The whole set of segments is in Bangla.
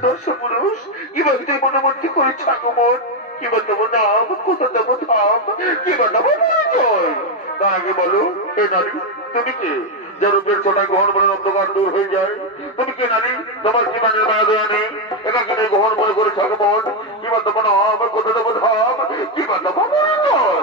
দর্শ পুরুষ কিভাবে তুই মনোমর্তি করে ছাগমন কিবা দেবো নাম কোথা দেবো ধাম কিবা দেবো পরিচয় তার আগে বলো হে নারী তুমি কে যার রূপের ছোটায় গ্রহণ বলে অন্ধকার দূর হয়ে যায় তুমি কে নারী তোমার জীবনের মায়া দয়া নেই একাকে নেই গ্রহণ মনে করে ছাগমন কিবা দেবো নাম কোথা দেবো ধাম কিবা দেবো পরিচয়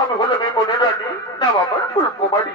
আমি হলাম এই মনে রানী না বাবার ফুল কুমারী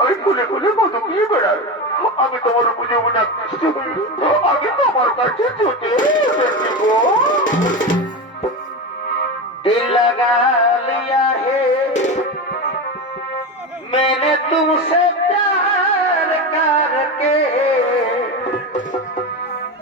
আমি ফুলে ফুলে কত খেয়ে বেড়াই আমি তোমার পুজো না কৃষ্ণ হই আমি তোমার কাছে ছুটে এসেছি গো दिल लगा लिया है मैंने तुमसे प्यार करके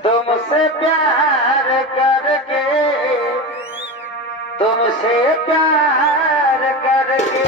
तुमसे प्यार करके तुमसे प्यार करके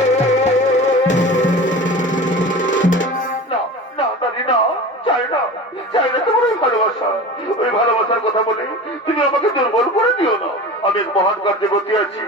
ওই ভালোবাসার কথা বলে তুমি আমাকে দুর্বল করে দিও না আমি এক মহান কার্যে গতি আছি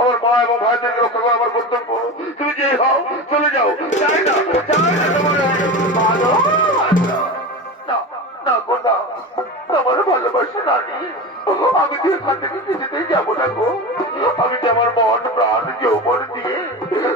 আমার মা এবং ভাইদেরকে রক্ষা করা আমার কর্তব্য তুমি যে হও চলে যাও চাই না তোমার ভালোবাসা নানি আমি তো এখান থেকে কিছুতেই যাবো না গো আমি যে আমার মন প্রাণ যৌবন দিয়ে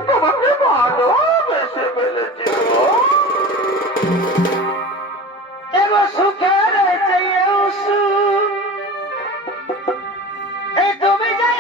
তোমাকে ভালোবেসে ফেলেছি গো सुखेर चाहिए उसू তুমি যাই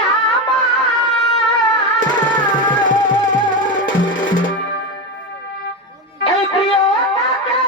এই প্রিয়টাকে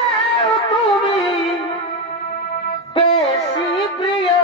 তুমি বেশি প্রিয়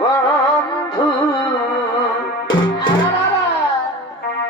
বন্ধু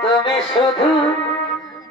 তুমি শুধু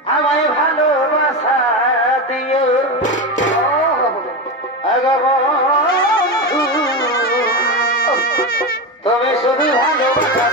আমায় ভালোবাসা দিও তুমি শুধু ভালোবাসা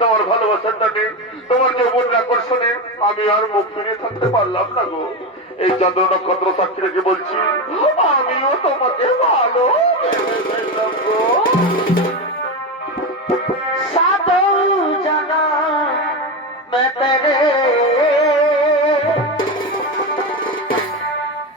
তোমার ভালোবাসার টানে তোমার যৌবন আকর্ষণে আমি আর মুখ ফিরে থাকতে পারলাম না গো এই চন্দ্র নক্ষত্র সাক্ষী রেখে বলছি আমিও তোমাকে ভালো গো सातो जना मैं तेरे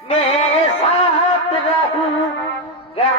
मेरे साथ रहूंगा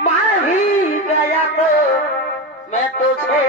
मर ही गया तो मैं तुझे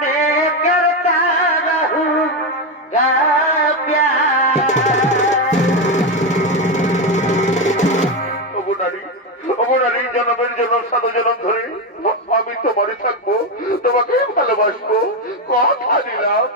मैं करता रहूंगा प्यार জনমের জন্য সাত জনম ধরে আমি তোমারই থাকবো তোমাকে ভালোবাসবো কথা দিলাম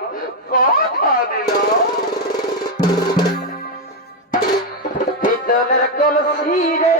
ভিতরের কলসি রে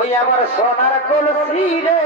ওই আমার সোনার কলসি রে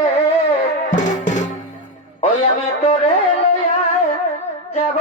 ওই আমি তোরে লইয়া যাব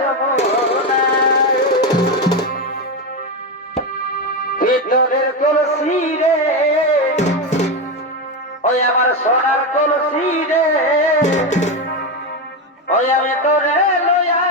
যমুনায় ভিতরের কলসি রে ওই আমার সোনার কলসি রে ওই আমি তোরে লইয়া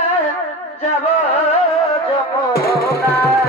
যাব যমুনায়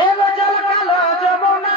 এগো জল কালো যমুনা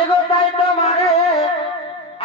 এগো তাই তোমারে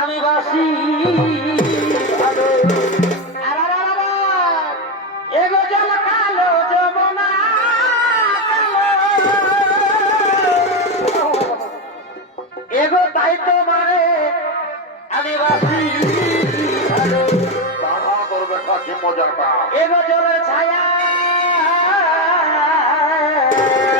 আমি বাসি ভালো এগো জল কালো যমুনা এগো তাই তোমারে আমি বাসি ভালো করবে কাছে মজাটা এগো জলের ছায়া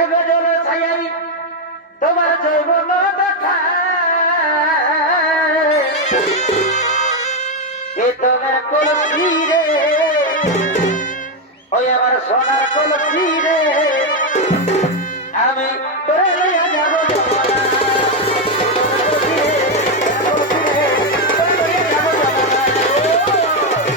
এগো জলের ছায়াই তোমার যৌবন দেখা তোমার কলসি রে ওই আমার সোনার কলসি রে আমি তোরে